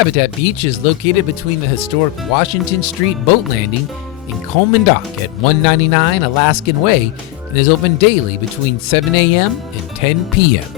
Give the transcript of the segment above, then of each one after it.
Habitat Beach is located between the historic Washington Street boat landing and Colman Dock at 199 Alaskan Way and is open daily between 7 a.m. and 10 p.m.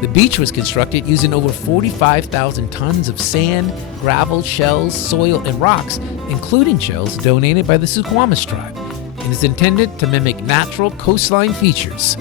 The beach was constructed using over 45,000 tons of sand, gravel, shells, soil, and rocks, including shells donated by the Suquamish tribe, and is intended to mimic natural coastline features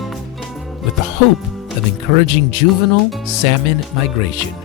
with the hope of encouraging juvenile salmon migration.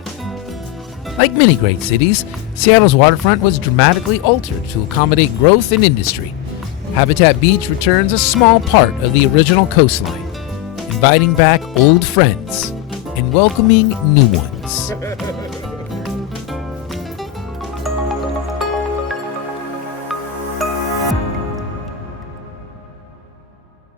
Like many great cities, Seattle's waterfront was dramatically altered to accommodate growth in industry. Habitat Beach returns a small part of the original coastline, inviting back old friends and welcoming new ones.